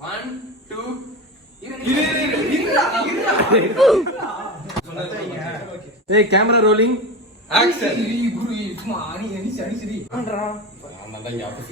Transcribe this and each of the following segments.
1 2 Hey, camera rolling. action. Guru, சும்மா அணி சரி பண்றா. நான் தான் ஞாபகம்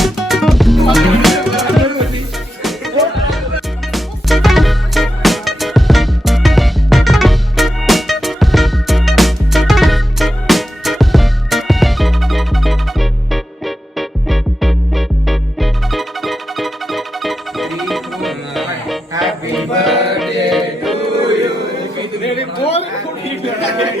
Happy birthday to you. Happy birthday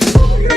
to you.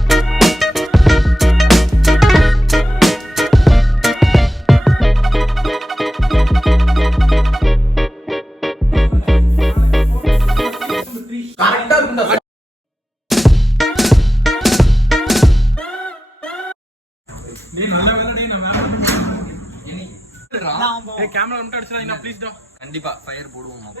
Camera மட்டும் அடிச்சா ப்ளீஸ் டா. கண்டிப்பா ஃபயர் போடுவோம் அப்ப.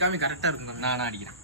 காமி கரெக்டா இருக்கும். நான் அடிக்கிறேன்.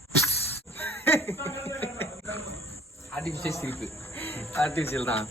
ஆர்டிஃபிஷியல் சிரிப்பு. ஆர்டிஃபிஷியல் தான்.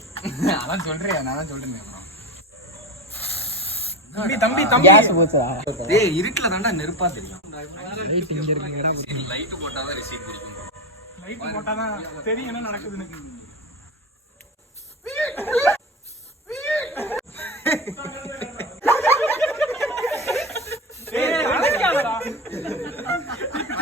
நான் சொல்றேன். தம்பி கேஸ் போச்சா? டேய் இருட்டுல தான்டா நெருப்பா தெரியும். லைட் இங்க இருக்குங்கடா. லைட் போட்டாதான் ரிசீவ் தெரியும். லைட் போட்டாதான் தெரியும் என்ன நடக்குதுன்னு.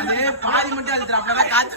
அதே பாதி மட்டும் அது அப்பதான் காத்து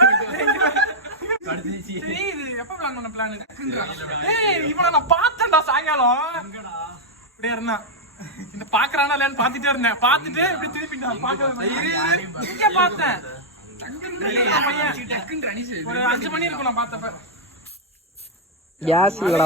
எப்ப பிளான் பண்ண பிளான்? இவனை நான் பார்த்தேன்டா சாயங்காலம். இப்படியே இருந்தா இந்த பாக்குறானா இல்லன்னு பாத்துட்டே இருந்தேன். பாத்துட்டு இப்படி திருப்பி இங்க பார்த்தேன். ஒரு 5 மணி இருக்கும் நான் பார்த்தப்ப. கேஸ் இல்லடா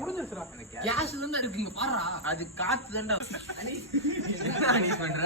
முடிஞ்சிருச்சுடா. கேஸ் தான் இருக்குங்க பாறா. அது காத்து தான்டா. அனீஸ் பண்ற.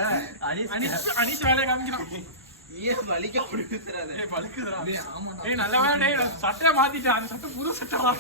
அனீஸ் வேலைய காமிக்கிறான். ஏய் வலிக்க புடிக்குதுடா. ஏய் வலிக்குதுடா. ஏய் நல்ல வேளை டேய் சட்டை மாத்திட்டேன். அந்த சட்டை புது சட்டைடா.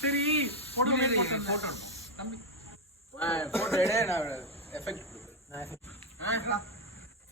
சரி போட்டோ எடுப்போம். தம்பி போட்டோ எடு நான் எஃபெக்ட்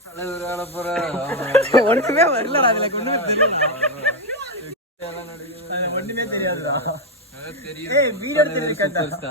தலைவர் ஆள போற. ஒண்ணுமே வரலடா. அதுல ஒண்ணுமே தெரியல. ஒண்ணுமே தெரியாதுடா. தெரியும். ஏய் வீடியோ எடுத்துட்டு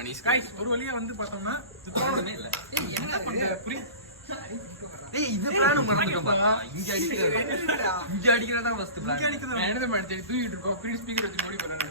அனீஸ் गाइस ஒரு வழியா வந்து பார்த்தோம்னா சுத்தமே இல்ல. ஏய் என்ன பண்ற புரி. ஏய் இது பிளான் மறந்துட்டோம்பா. இங்க அடிக்கிறதா ஃபர்ஸ்ட் பிளான். இங்க அடிக்கிறதா நான் என்னது பண்ணி தூக்கிட்டு இருக்கோம். ஃப்ரீ ஸ்பீக்கர் வச்சு மூடி போறேன்.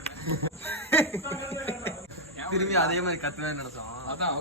திரும்பி அதே மாதிரி கத்துவேன்னு நினைச்சோம். அதான்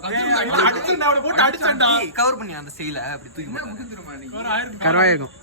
அடிச்சேன்டா. அவனை போட்டு அடிச்சேன்டா. கவர் பண்ணி அந்த ஸ்டைல அப்படி தூக்கி என்ன முகுந்துருமா நீ? ஒரு 1000 கரவாய் இருக்கும்.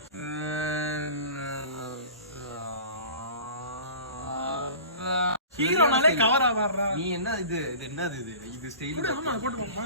ஹீரோனாலே கவர் ஆவறா. நீ என்ன இது என்னது இது ஸ்டைல். ஆமா போட்டு போமா.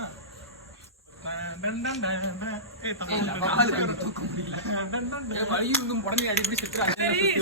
Done done done. ஏய் காலுக்கு தூக்க முடியல. Done done. ஏய் வலி இருந்தும் உடனே அடி இப்படி செத்துறா.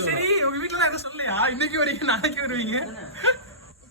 சரி உங்க வீட்ல எல்லாம் சொல்லலையா? இன்னைக்கு வரைக்கும் நாளைக்கு வருவீங்க.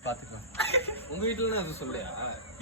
பாத்துக்கலாம். உங்க வீட்லனா அது சொல்லலையா?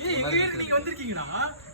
ஏய் எங்க வீட்டுக்கு நீங்க வந்திருக்கீங்கடா.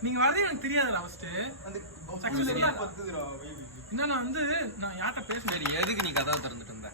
நீங்க வரதே எனக்கு தெரியாதுடா ஃபர்ஸ்ட். அந்த சக்சஸ்ஃபுல்லா பத்துதுடா பேபி. இன்னும் வந்து நான் யார்ட்ட பேசணும். சரி எதுக்கு நீ கதவை திறந்துட்டு இருந்த?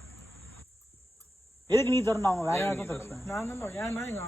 எதுக்கு நீ திறந்த? அவங்க வேற யாருக்கும் திறந்த. நான் தான் ஏன்னா எங்க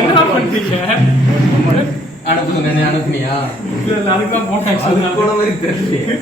என்ன பண்றீங்க? அனுப்புனியா? இல்ல அதுதான் போட்டேன். போன மாதிரி தெரியல.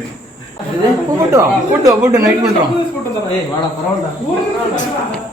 போட்டு நைட் பண்றோம். ஏய் வாடா பரவாயில்லை.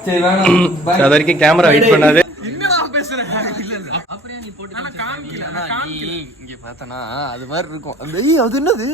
சரி வேணாம். அது வரைக்கும் கேமரா வெயிட் பண்ணாதே. என்னடா பேசுறேன்? இல்ல அப்படியே நீ போட்டு நான் காமிக்கல. இங்க பார்த்தனா அது மாதிரி இருக்கும். ஏய் அது என்னது?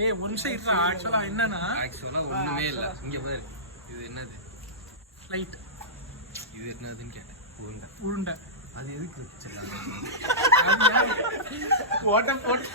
ஏய் ஒரு நிமிஷம் இருடா. ஆக்சுவலா என்னன்னா ஒண்ணுமே இல்ல. இங்க பாரு. இது என்னது? லைட். இது என்னதுன்னு கேட்டேன். உருண்டை. அது எதுக்கு வச்சிருக்காங்க? வாட்டர் போட்டு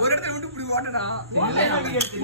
ஒரு இடத்துல விட்டு இப்படி ஓட்டடா.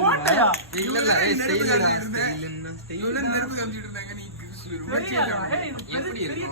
ஓட்டையா? இல்ல இல்ல ஸ்டைல் நெருப்பு காமிச்சிட்டு இருந்தாங்க. நீ எப்படி இருக்கு?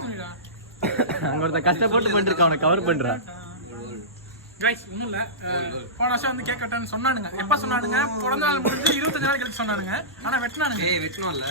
அங்க ஒருத்த கஷ்டப்பட்டு பண்ணிருக்க. அவனை கவர் பண்றா. கைஸ் ஒன்றும் இல்லை, போன வருஷம் வந்து கேக் வெட்டன்னு சொன்னானுங்க. எப்போ சொன்னானுங்க? பிறந்த நாள் முடிஞ்சு 25 நாள் கழிச்சு சொன்னானுங்க. ஆனால் வெட்டினானுங்க. வெட்டணும்ல.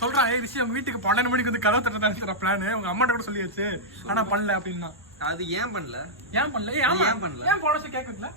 சொல்கிறான், ரிஷி உங்கள் வீட்டுக்கு 12 மணிக்கு வந்து கதவு தட்டுறதா பிளான் உங்கள் அம்மாட்ட கூட சொல்லியாச்சு, ஆனால் பண்ணல அப்படின்னா. அது ஏன் பண்ணல? ஏன் பண்ணல? ஏன் பண்ணல? ஏன் போன வருஷம் கேக் வெட்டல?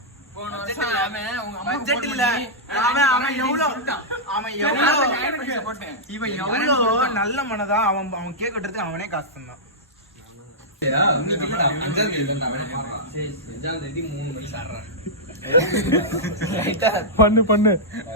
நல்ல மனதா அவன் கேக் வெட்டுறதுக்கு அவனே காசு தந்தான். பண்ணு பண்ணு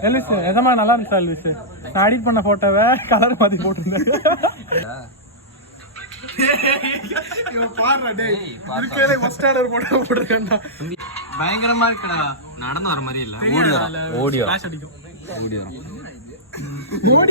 எல்விஸ், எதமா நல்லா இருந்துச்சா எல்விஸ்? நான் எடிட் பண்ண போட்டோவை கலர் மாத்தி போட்டிருந்தேன். பயங்கரமா இருக்கடா. நடந்து வர மாதிரி இல்ல, ஓடி அடிக்கும். ஓடி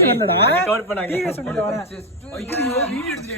வரலடா, டிவி சொல்லிட்டு வரேன். வீடியோ எடுத்துட்டு